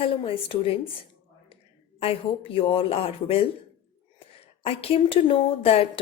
Hello, my students. I hope you all are well. I came to know that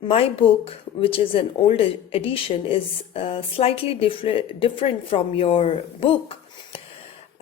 my book, which is an old edition, is slightly different from your book.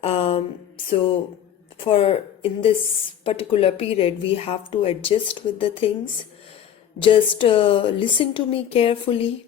So, for in this particular period, we have to adjust with the things. Just listen to me carefully,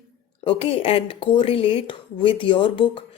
okay, and correlate with your book.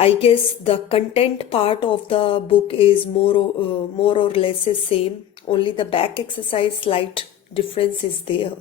I guess the content part of the book is more or less the same. Only the back exercise slight difference is there.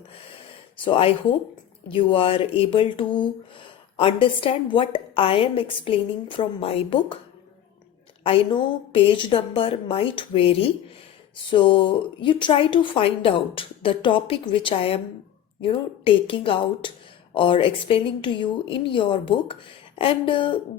So I hope you are able to understand what I am explaining from my book. I know page number might vary, so you try to find out the topic which I am, taking out or explaining to you in your book, and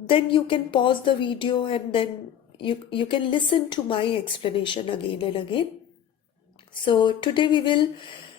then you can pause the video and then you can listen to my explanation again and again. So today we will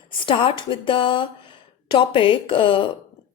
start with the topic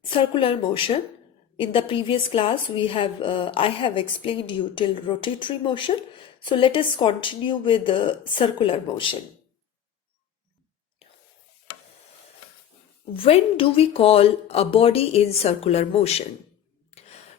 circular motion. In the previous class I have explained you till rotatory motion. So let us continue with circular motion. When do we call a body in circular motion?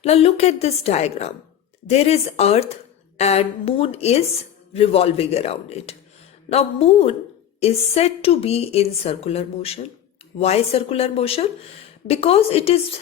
Now look at this diagram. There is Earth and Moon is revolving around it. Now Moon is said to be in circular motion. Why circular motion? Because it is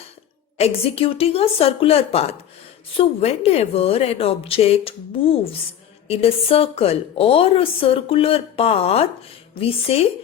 executing a circular path. So whenever an object moves in a circle or a circular path, we say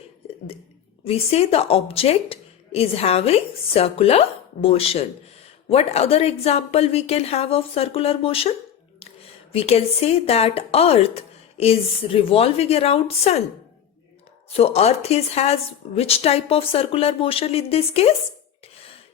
the object is having circular motion. What other example we can have of circular motion? We can say that Earth is revolving around Sun. So Earth has which type of circular motion in this case?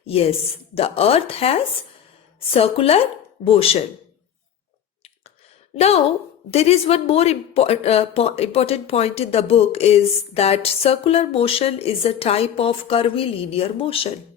Yes, the Earth has circular motion. Now, there is one more important point in the book is that circular motion is a type of curvilinear motion.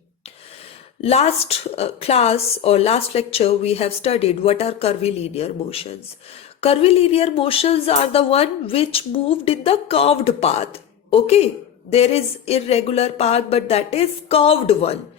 Last class or last lecture we have studied what are curvilinear motions. Curvilinear motions are the one which moved in the curved path. Okay, there is irregular path but that is curved one.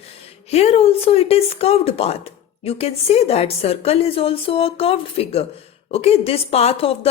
Here also it is curved path. You can say that circle is also a curved figure. Okay, this path of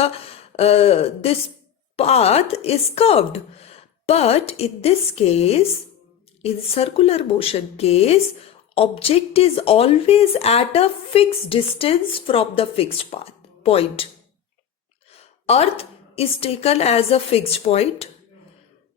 this path is curved. But in this case, in circular motion case, object is always at a fixed distance from the fixed path point. Earth is taken as a fixed point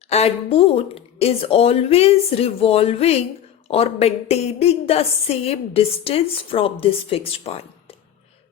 and Moon is always revolving or maintaining the same distance from this fixed point.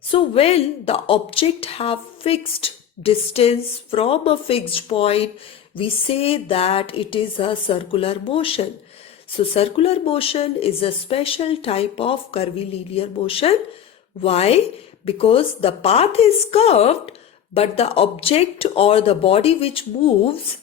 So when the object have fixed distance from a fixed point, we say that it is a circular motion. So circular motion is a special type of curvilinear motion. Why? Because the path is curved, but the object or the body which moves,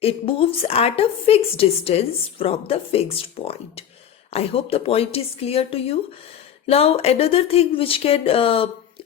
it moves at a fixed distance from the fixed point. I hope the point is clear to you. Now another thing which can,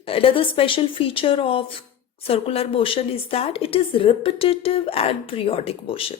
another special feature of circular motion is that it is repetitive and periodic motion.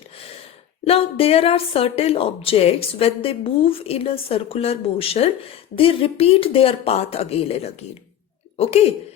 Now there are certain objects when they move in a circular motion, they repeat their path again and again. Okay,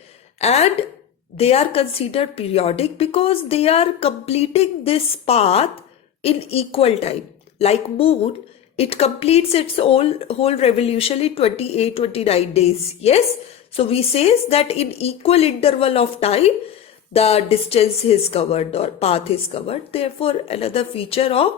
and they are considered periodic because they are completing this path in equal time. Like Moon, it completes its whole revolution in 28-29 days. Yes, so we say that in equal interval of time the distance is covered or path is covered. Therefore, another feature of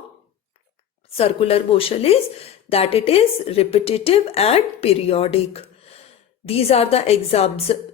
circular motion is that it is repetitive and periodic. These are the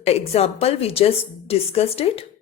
example we just discussed it.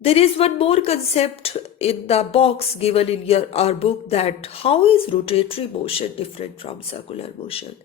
There is one more concept in the box given in our book, that how is rotatory motion different from circular motion.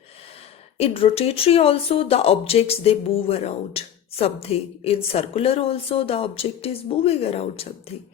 In rotatory also the objects they move around something. In circular also the object is moving around something.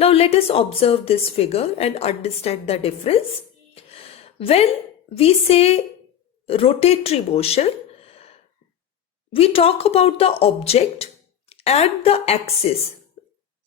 Now let us observe this figure and understand the difference. When we say rotatory motion, we talk about the object and the axis,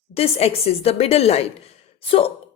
this axis, the middle line. So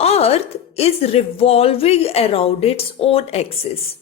Earth is revolving around its own axis.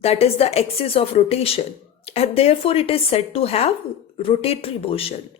That is the axis of rotation, and therefore it is said to have rotatory motion.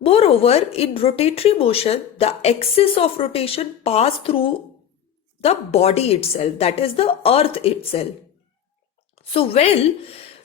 Moreover, in rotatory motion, the axis of rotation passes through the body itself, that is the Earth itself. So when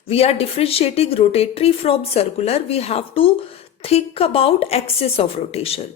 we are differentiating rotatory from circular, we have to think about axis of rotation.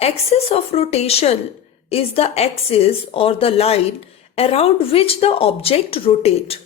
Axis of rotation is the axis or the line around which the object rotates.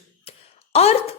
Earth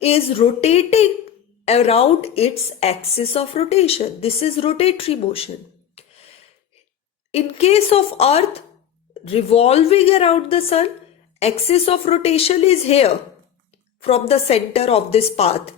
is rotating around its axis of rotation. This is rotatory motion. In case of Earth revolving around the sun, axis of rotation is here from the center of this path,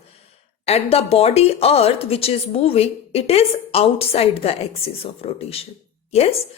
and the body Earth which is moving, it is outside the axis of rotation. Yes,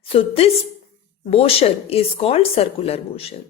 so this motion is called circular motion.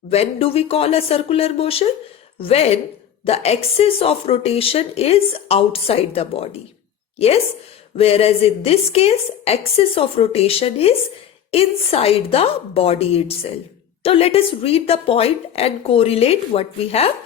When do we call a circular motion? When the axis of rotation is outside the body. Yes, whereas in this case, axis of rotation is inside the body itself. Now let us read the point and correlate what we have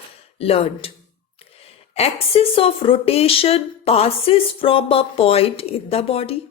learned. Axis of rotation passes from a point in the body.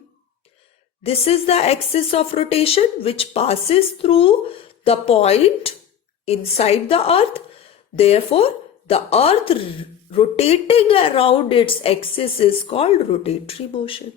This is the axis of rotation which passes through the point inside the Earth. Therefore, the Earth rotating around its axis is called rotatory motion.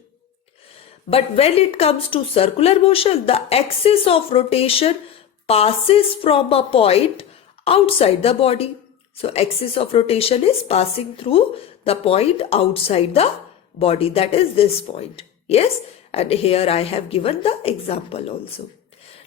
But when it comes to circular motion, the axis of rotation passes from a point outside the body. So axis of rotation is passing through the point outside the body, that is this point. Yes, and here I have given the example also.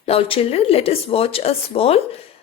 Now children, let us watch a small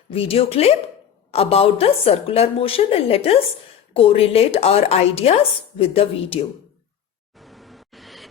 video clip about the circular motion and let us correlate our ideas with the video.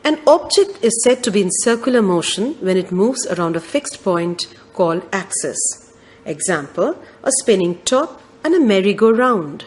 An object is said to be in circular motion when it moves around a fixed point called axis. Example, a spinning top and a merry-go-round.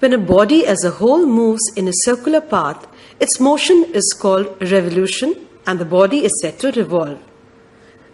When a body as a whole moves in a circular path, its motion is called revolution and the body is said to revolve.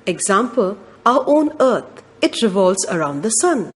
Example, our own Earth. It revolves around the sun.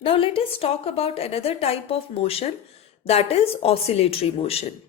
Now let us talk about another type of motion, that is oscillatory motion.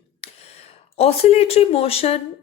Oscillatory motion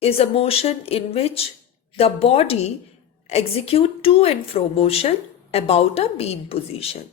is a motion in which the body executes to and fro motion about a mean position.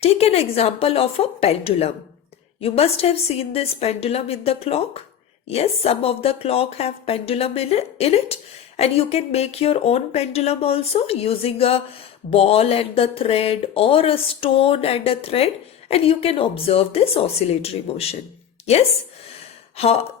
Take an example of a pendulum. You must have seen this pendulum in the clock. Yes, some of the clock have pendulum in it. And you can make your own pendulum also using a ball and the thread or a stone and a thread, and you can observe this oscillatory motion. Yes.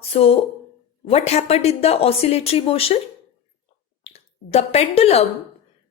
So what happened in the oscillatory motion? The pendulum,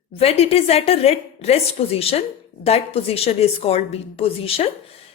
when it is at a rest position, that position is called mean position,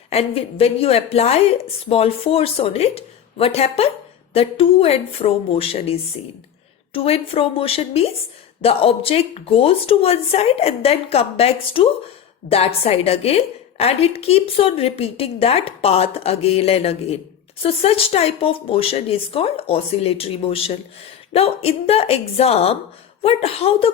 and when you apply small force on it, what happened? The to and fro motion is seen. To and fro motion means the object goes to one side and then comes back to that side again, and it keeps on repeating that path again and again. So such type of motion is called oscillatory motion. Now in the exam, how the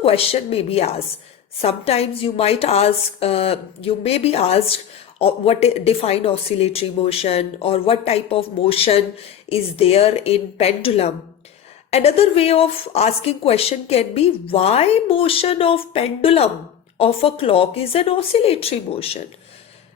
question may be asked? Sometimes you may be asked what define oscillatory motion, or what type of motion is there in pendulum. Another way of asking question can be why motion of pendulum of a clock is an oscillatory motion.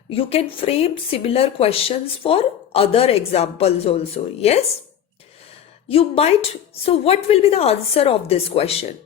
You can frame similar questions for other examples also. Yes, you might. So what will be the answer of this question?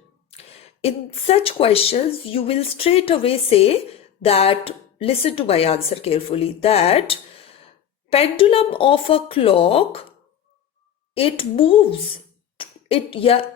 In such questions, you will straight away say that, listen to my answer carefully, that pendulum of a clock, it moves.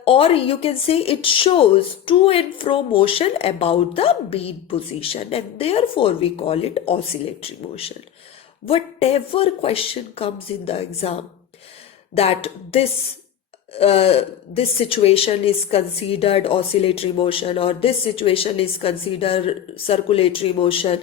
Or you can say it shows to and fro motion about the mean position, and therefore we call it oscillatory motion. Whatever question comes in the exam, that this situation is considered oscillatory motion or this situation is considered circulatory motion,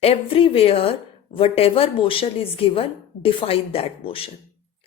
everywhere whatever motion is given, define that motion.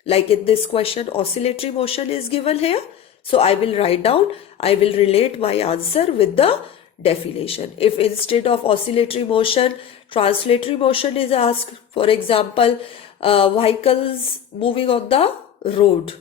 Like in this question, oscillatory motion is given here. So I will write down, I will relate my answer with the definition. If instead of oscillatory motion, translatory motion is asked, for example, vehicles moving on the road,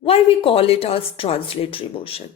why we call it as translatory motion?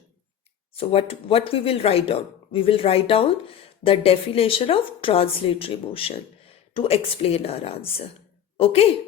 So what we will write down? We will write down the definition of translatory motion to explain our answer. Okay.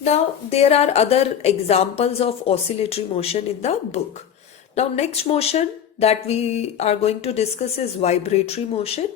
Now there are other examples of oscillatory motion in the book. Now next motion that we are going to discuss is vibratory motion.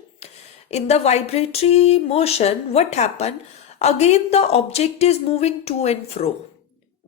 In the vibratory motion, what happened? Again the object is moving to and fro.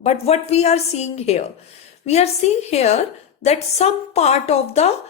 But what we are seeing here? We are seeing here that some part of the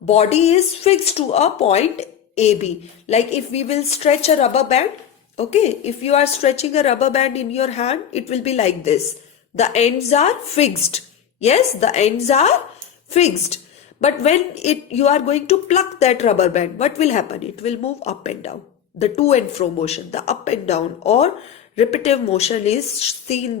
body is fixed to a point AB. Like if we will stretch a rubber band, okay, if you are stretching a rubber band in your hand, it will be like this. The ends are fixed. Yes, the ends are fixed. But when you are going to pluck that rubber band, what will happen? It will move up and down. The to and fro motion, the up and down or repetitive motion is seen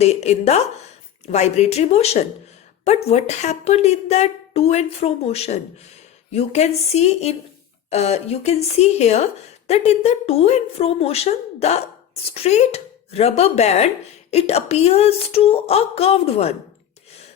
in the vibratory motion. But what happened in that to and fro motion? You can see here that in the to and fro motion, the straight rubber band, it appears to a curved one.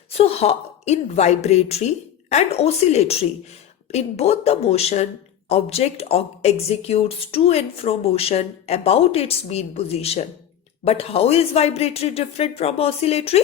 So in vibratory and oscillatory, in both the motion, object executes to and fro motion about its mean position. But how is vibratory different from oscillatory?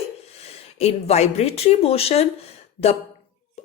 In vibratory motion, the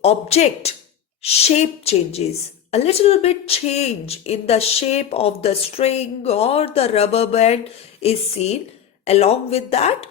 object shape changes. A little bit change in the shape of the string or the rubber band is seen. Along with that,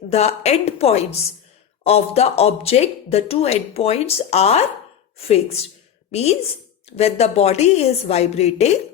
the end points of the object, the two end points are fixed. Means when the body is vibrating,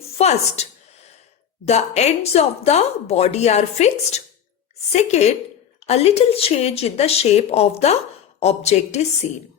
first, the ends of the body are fixed. Second, a little change in the shape of the object is seen.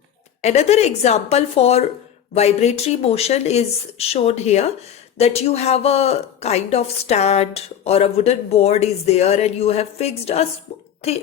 Another example for vibratory motion is shown here, that you have a kind of stand or a wooden board is there and you have fixed a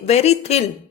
very thin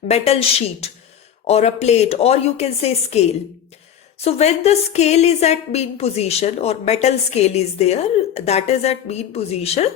metal sheet or a plate, or you can say scale. So when the scale is at mean position, or metal scale is there, that is at mean position,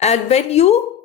and when you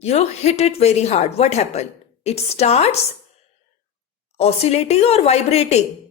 hit it very hard, what happened? It starts oscillating or vibrating.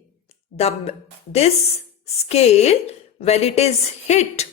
This scale, when it is hit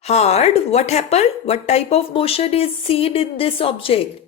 hard, what happened? What type of motion is seen in this object?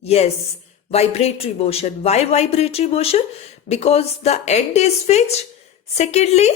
Yes, vibratory motion. Why vibratory motion? Because the end is fixed. Secondly,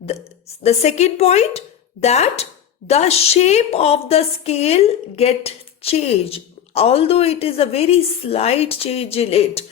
the second point, that the shape of the scale get changed. Although it is a very slight change in it,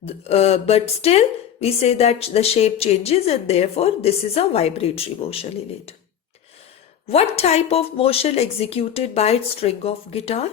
but still we say that the shape changes, and therefore this is a vibratory motion in it. What type of motion executed by its string of guitar?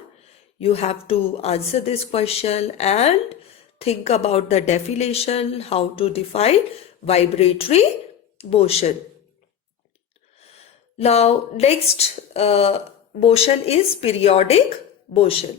You have to answer this question and think about the definition, how to define vibratory motion. Now next motion is periodic motion.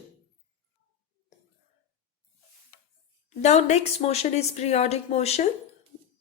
Now next motion is periodic motion.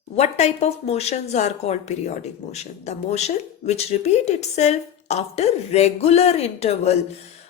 What type of motions are called periodic motion? The motion which repeat itself after regular interval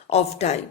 of time.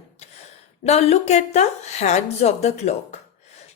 Now look at the hands of the clock.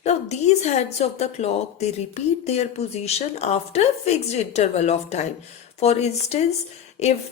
Now these hands of the clock, they repeat their position after fixed interval of time. For instance, if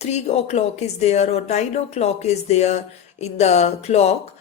3 o'clock is there or 9 o'clock is there in the clock,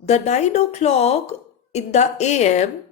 the 9 o'clock in the AM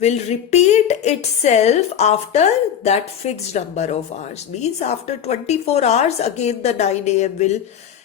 will repeat itself after that fixed number of hours. Means after 24 hours again the 9 AM will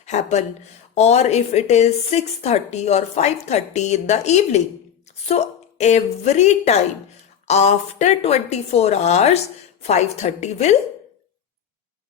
happen. Or if it is 6:30 or 5:30 in the evening. So every time after 24 hours 5:30 will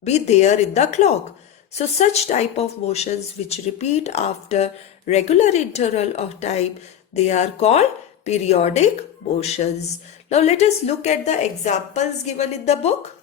be there in the clock. So such type of motions which repeat after regular interval of time, they are called periodic motions. Now let us look at the examples given in the book.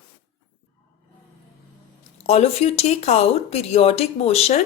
All of you take out periodic motion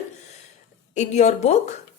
in your book.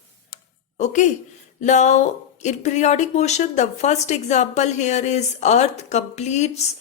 Okay. Now in periodic motion, the first example here is Earth completes,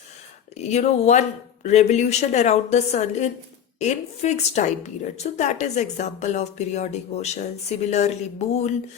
one revolution around the sun in fixed time period. So that is example of periodic motion. Similarly, moon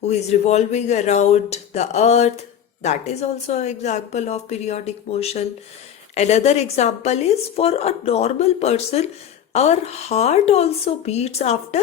who is revolving around the earth, that is also an example of periodic motion. Another example is for a normal person, our heart also beats after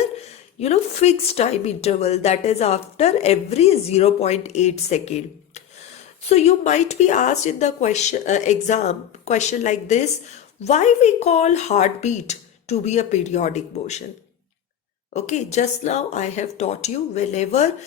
fixed time interval, that is after every 0.8 second. So you might be asked in the question like this, why we call heartbeat to be a periodic motion? Okay, just now I have taught you, whenever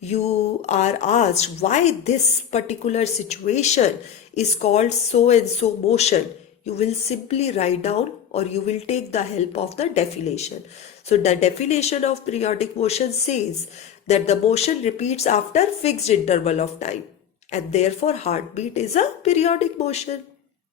you are asked why this particular situation is called so and so motion, you will simply write down or you will take the help of the definition. So the definition of periodic motion says that the motion repeats after fixed interval of time, and therefore heartbeat is a periodic motion.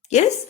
Yes,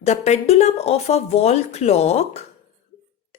the pendulum of a wall clock,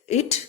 it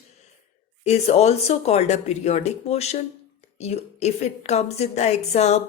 is also called a periodic motion. If it comes in the exam,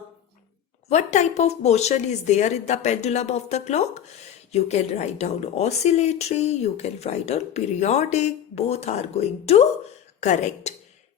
what type of motion is there in the pendulum of the clock? You can write down oscillatory, you can write down periodic, both are going to correct.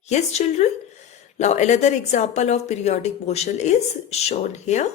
Yes, children? Now another example of periodic motion is shown here.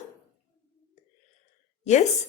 Yes?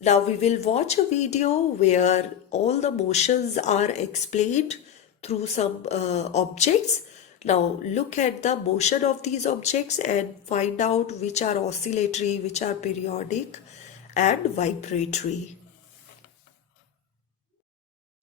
Now we will watch a video where all the motions are explained through some objects. Now look at the motion of these objects and find out which are oscillatory, which are periodic and vibratory.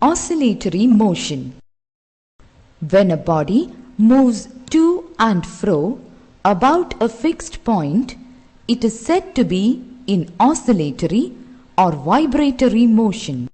Oscillatory motion. When a body moves to and fro about a fixed point, it is said to be in oscillatory or vibratory motion.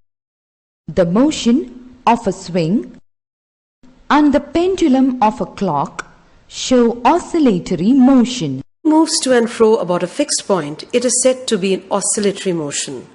The motion of a swing and the pendulum of a clock show oscillatory motion. Moves to and fro about a fixed point, it is said to be in oscillatory motion.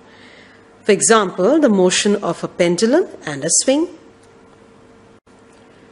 For example, the motion of a pendulum and a swing.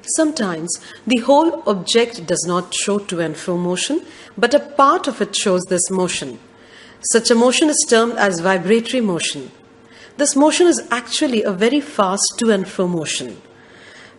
Sometimes the whole object does not show to and fro motion, but a part of it shows this motion. Such a motion is termed as vibratory motion. This motion is actually a very fast to and fro motion.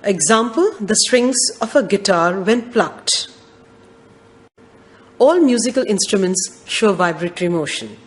Example, the strings of a guitar when plucked. All musical instruments show vibratory motion.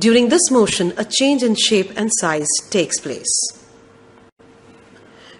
During this motion, a change in shape and size takes place.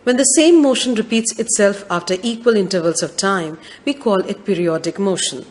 When the same motion repeats itself after equal intervals of time, we call it periodic motion.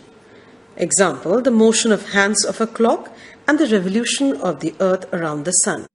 Example, the motion of hands of a clock and the revolution of the earth around the sun.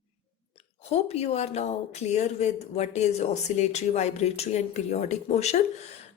Hope you are now clear with what is oscillatory, vibratory and periodic motion.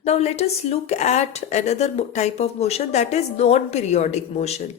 Now let us look at another type of motion, that is non-periodic motion.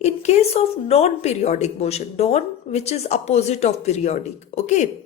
In case of non-periodic motion, non which is opposite of periodic, okay.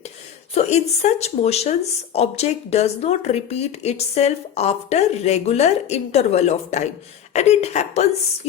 So in such motions, object does not repeat itself after regular interval of time, and it happens,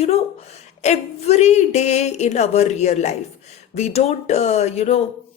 every day in our real life. We don't,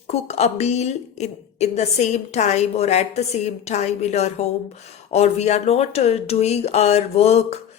cook a meal in the same time or at the same time in our home, or we are not doing our work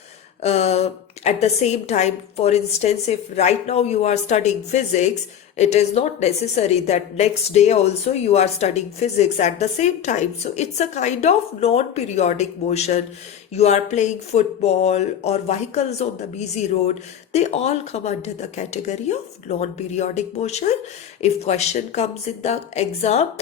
at the same time. For instance, if right now you are studying physics, it is not necessary that next day also you are studying physics at the same time. So it's a kind of non-periodic motion. You are playing football or vehicles on the busy road. They all come under the category of non-periodic motion. If question comes in the exam,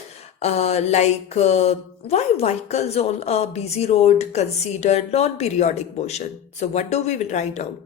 why vehicles on a busy road considered non-periodic motion? So what do we will write down?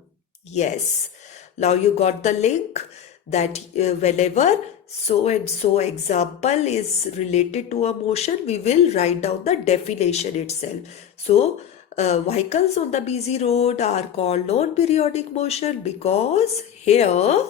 Yes, now you got the link that whenever so and so example is related to a motion, we will write down the definition itself. So vehicles on the busy road are called non-periodic motion because here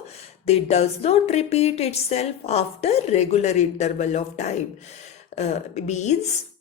they does not repeat itself after regular interval of time. Means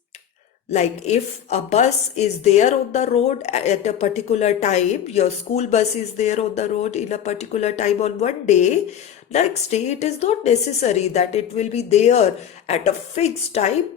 Like if a bus is there on the road at a particular time, your school bus is there on the road in a particular time on one day, next day it is not necessary that it will be there at a fixed time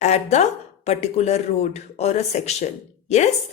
at the particular road or a section. Yes.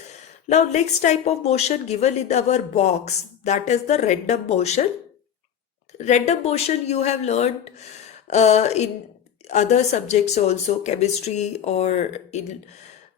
Now next type of motion given in our box, that is the random motion. Random motion you have learned in other subjects also, chemistry, or in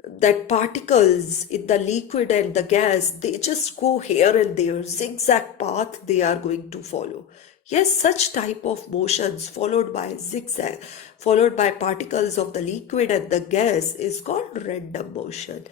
that particles in the liquid and the gas, they just go here and there, zigzag path they are going to follow. Yes, such type of motions followed by zigzag, followed by particles of the liquid and the gas is called random motion.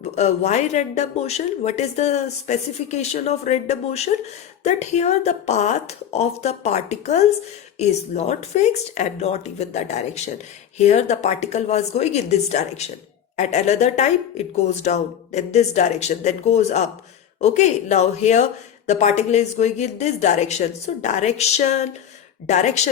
Why random motion? What is the specification of random motion? That here the path of the particles is not fixed and not even the direction. Here the particle was going in this direction. At another time it goes down, then this direction, then goes up. Okay, now here the particle is going in this direction. So direction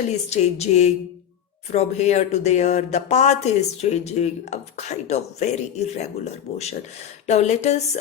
is changing from here to there. The path is changing, a kind of very irregular motion. Now let us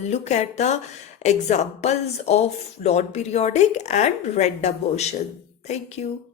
look at the examples of non-periodic and random motion. Thank you.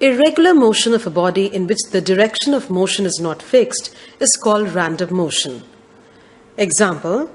Irregular motion of a body in which the direction of motion is not fixed is called random motion. Example,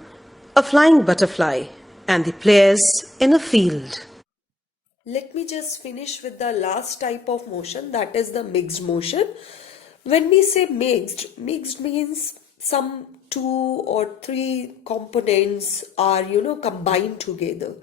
a flying butterfly and the players in a field. Let me just finish with the last type of motion, that is the mixed motion. When we say mixed means some 2 or 3 components are combined together.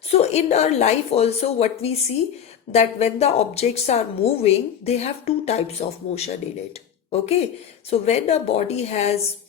So in our life also what we see, that when the objects are moving, they have 2 types of motion in it. Okay, so when a body has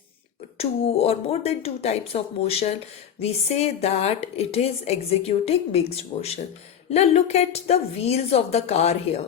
2 or more than 2 types of motion, we say that it is executing mixed motion. Now look at the wheels of the car here.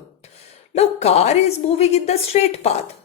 Now car is moving in the straight path.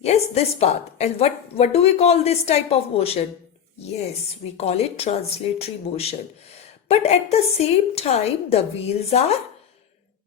Yes, this path. And what do we call this type of motion? Yes, we call it translatory motion. But at the same time, the wheels are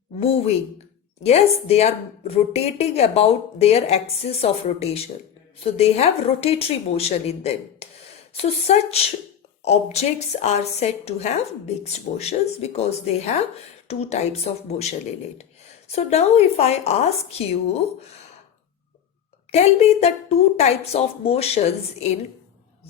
moving. Yes, they are rotating about their axis of rotation. So they have rotatory motion in them. So such objects are said to have mixed motions because they have 2 types of motion in it. So now if I ask you, tell me the 2 types of motions in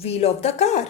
wheel of the car.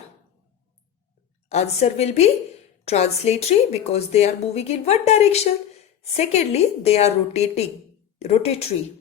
Answer will be translatory because they are moving in one direction. Secondly, they are rotatory.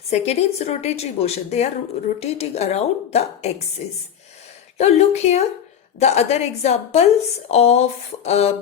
Second is rotatory motion. They are rotating around the axis. Now look here, the other examples of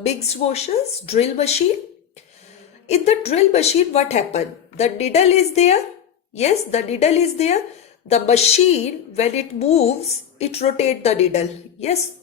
mixed motions, drill machine. In the drill machine, what happened? The needle is there. Yes, the needle is there. The machine, when it moves, it rotates the needle. Yes,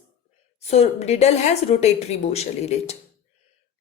so needle has rotatory motion in it.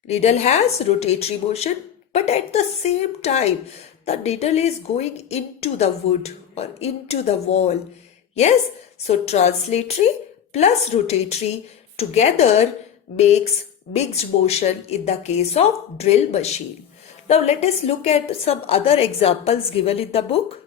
Needle has rotatory motion, but at the same time, the needle is going into the wood or into the wall. Yes, so translatory plus rotatory together makes mixed motion in the case of drill machine. Now let us look at some other examples given in the book.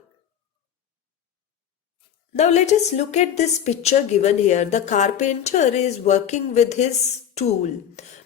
Now let us look at this picture given here. The carpenter is working with his tool.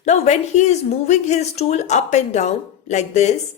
Now when he is moving his tool up and down like this,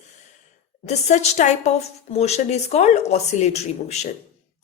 such type of motion is called oscillatory motion.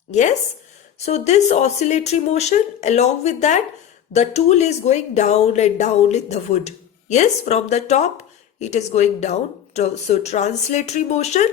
Yes, so this oscillatory motion, along with that, the tool is going down and down in the wood. Yes, from the top it is going down. So translatory motion,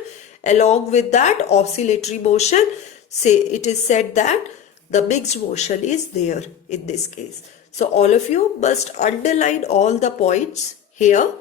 along with that oscillatory motion, say it is said that the mixed motion is there in this case. So all of you must underline all the points here.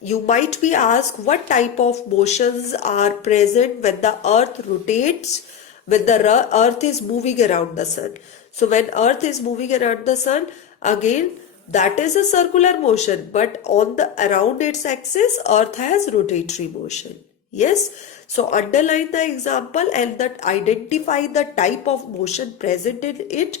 You might be asked what type of motions are present when the earth rotates, when the earth is moving around the sun. So when earth is moving around the sun, again that is a circular motion, but on the around its axis earth has rotatory motion. Yes, so underline the example and that identify the type of motion present in it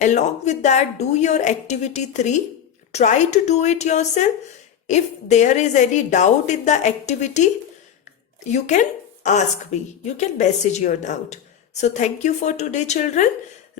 Along with that, do your activity 3. Try to do it yourself. If there is any doubt in the activity, you can ask me. You can message your doubt. So thank you for today, children.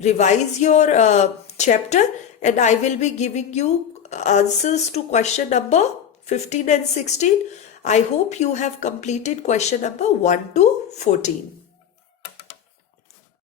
Revise your chapter, and I will be giving you answers to question number 15 and 16. I hope you have completed question number 1 to 14.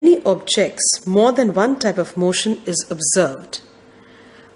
Many objects, more than one type of motion is observed.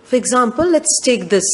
For example, let's take this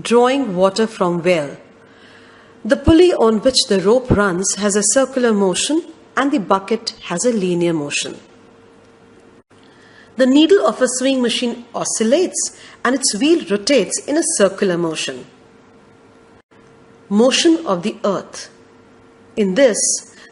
drawing water from well. The pulley on which the rope runs has a circular motion and the bucket has a linear motion. The needle of a sewing machine oscillates and its wheel rotates in a circular motion. Motion of the earth. In this,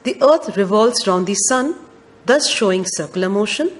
the earth revolves round the sun, thus showing circular motion.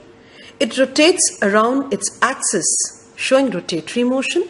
It rotates around its axis, showing rotatory motion.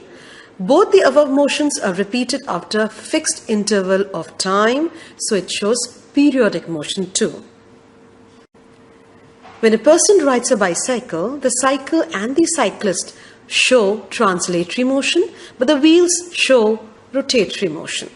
Both the above motions are repeated after a fixed interval of time, so it shows periodic motion too. When a person rides a bicycle, the cycle and the cyclist show translatory motion, but the wheels show rotatory motion.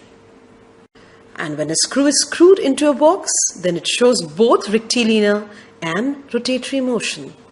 And when a screw is screwed into a box, then it shows both rectilinear and rotatory motion.